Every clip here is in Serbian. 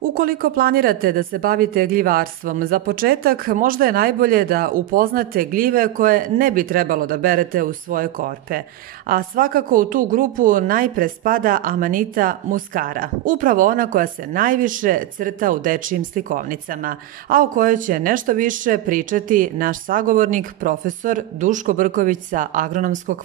Ukoliko planirate da se bavite gljivarstvom, za početak možda je najbolje da upoznate gljive koje ne bi trebalo da berete u svoje korpe. A svakako u tu grupu najpre spada Amanita muscara, upravo ona koja se najviše crta u dečijim slikovnicama, a o kojoj će nešto više pričati naš sagovornik, profesor Duško Brković sa Agronomskog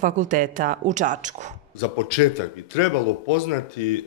fakulteta u Čačku. Za početak bi trebalo poznati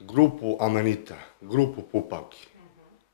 grupu amanita, grupu pupavki,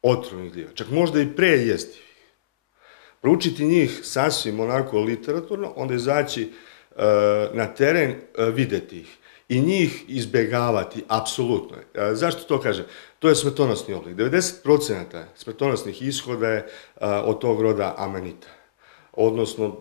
otrovnih gljiva, čak možda i pre jestivih. Proučiti njih sasvim onako literaturno, onda izaći na teren, videti ih i njih izbegavati, apsolutno. Zašto to kažem? To je smrtonosni oblik. 90% smrtonosnih ishoda je od tog roda amanita. Odnosno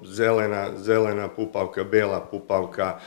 zelena pupavka, bela pupavka,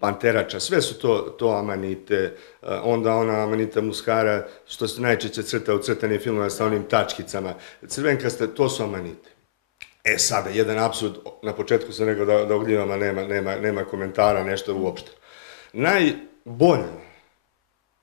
panterača, sve su to amanite, onda ona Amanita muscara, što se najčešće crta u crtanim filmima sa onim tačkicama, crvenkaste, to su amanite. Sada, jedan apsurd, na početku sam rekao da u gljivama nema komentara, nešto uopšte. Najbolja,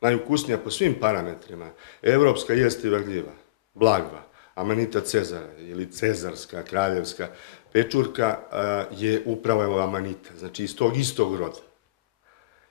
najukusnija po svim parametrima, evropska jestiva gljiva, blagva, Amanita cezara ili cezarska, kraljevska pečurka je upravo amanita, znači iz tog istog roda.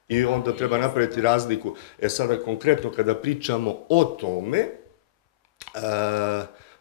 I onda treba napraviti razliku. Sada konkretno kada pričamo o tome,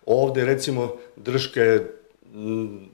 ovde recimo drška je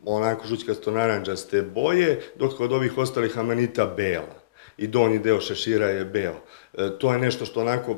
onako žućkasto-naranđaste boje, dok kod ovih ostalih amanita bela. I donji deo šešira je beo. To je nešto što onako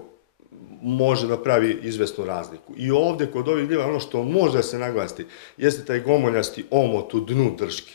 može da pravi izvesnu razliku. I ovde kod ovih gljiva ono što može da se naglasiti jeste taj gomoljasti omot u dnu drške.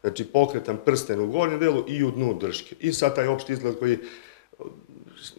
Znači pokretan prsten u gornjem delu i u dnu drške. I sad taj opšti izgled koji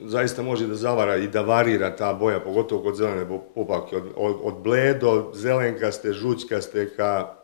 zaista može da zavara i da varira ta boja, pogotovo kod zelene pupavke, od bledo, zelenkaste, žućkaste ka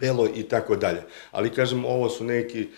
belo i tako dalje. Ali kažem, ovo su neki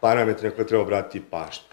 parametri na koje treba obratiti pažnju.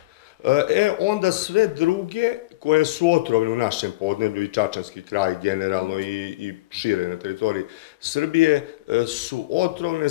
Onda sve druge koje su otrovne u našem podneblju i Čačanski kraj generalno i šire na teritoriji Srbije su otrovne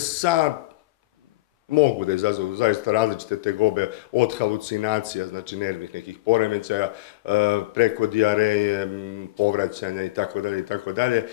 mogu da izazovu zaista različite tegobe od halucinacija, znači nervnih nekih poremećaja, preko dijareje, povraćanja i tako dalje,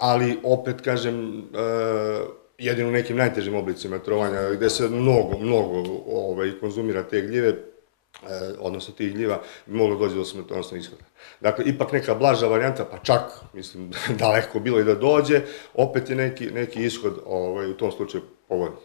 ali opet kažem, jedino u nekim najtežim oblicima trovanja gde se mnogo konzumira te gljive, odnosno tih gljiva, bi moglo doći do smrtonosnog ishoda. Dakle, ipak neka blaža varijanta, pa čak, mislim, daleko bilo i da dođe, opet je neki ishod u tom slučaju povoljni.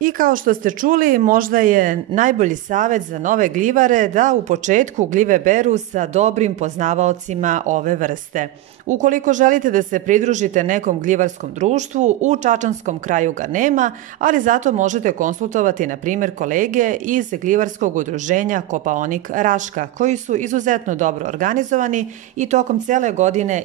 I kao što ste čuli, možda je najbolji savet za nove gljivare da u početku gljive beru sa dobrim poznavaocima ove vrste. Ukoliko želite da se pridružite nekom gljivarskom društvu, u Čačanskom kraju ga nema, ali zato možete konsultovati, na primjer, kolege iz gljivarskog udruženja Kopaonik Raška, koji su izuzetno dobro organizovani i tokom cele godine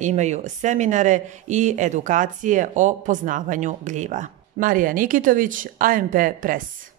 imaju seminare i edukacije o poznavanju gljiva. Marija Nikitović, AMP Press.